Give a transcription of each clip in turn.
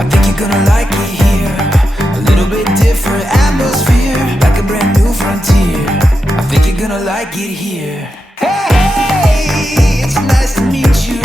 I think you're gonna like it here. A little bit different atmosphere, like a brand new frontier. I think you're gonna like it here. Hey, hey, it's nice to meet you.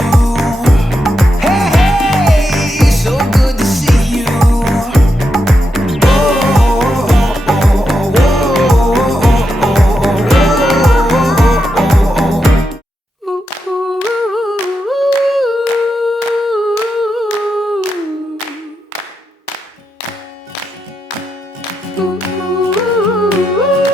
Hey, hey, so good to see you. Oh, oh, oh, oh, oh, oh, oh,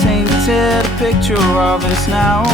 Tainted a picture of us now,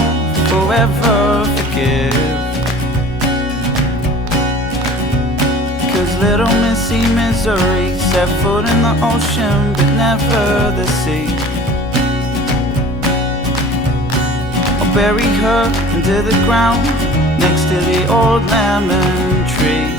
forever forgive. 'Cause little Missy Misery set foot in the ocean but never the sea. I'll bury her into the ground next to the old lemon tree.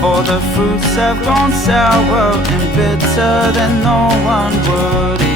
For the fruits have gone sour and bitter that no one would eat.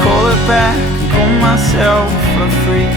Call it back and call myself for free.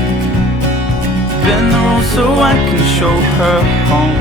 Bend the rules so I can show her home.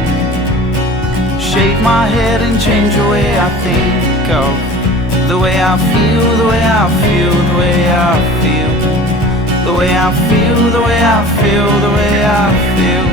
Shave my head and change the way I think of the way I feel, the way I feel, the way I feel, the way I feel, the way I feel, the way I feel.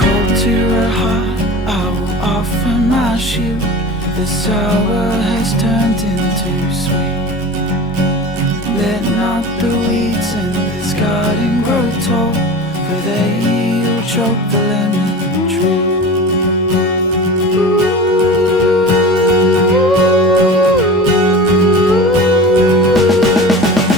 Cold to her heart, I will offer my shield. The sour has turned into sweet. Let not the weeds in this garden grow tall, for they will choke the lemon tree.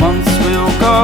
Months will go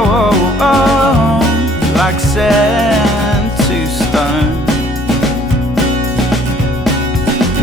like sand to stone.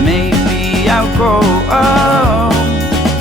Maybe I'll grow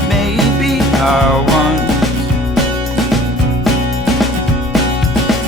maybe I won't.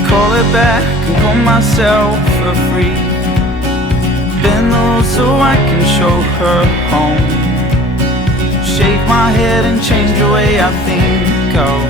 Call it back and call myself for free. Bend the rules so I can show her home. Shave my head and change the way I think of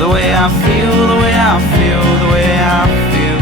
the way I feel, the way I feel, the way I feel,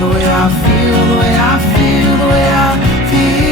the way I feel, the way I feel, the way I feel.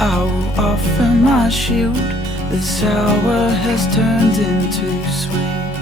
I will offer my shield. The sour has turned into sweet.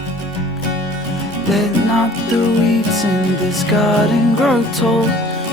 Let not the weeds in this garden grow tall,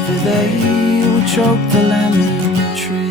for they will choke the lemon tree.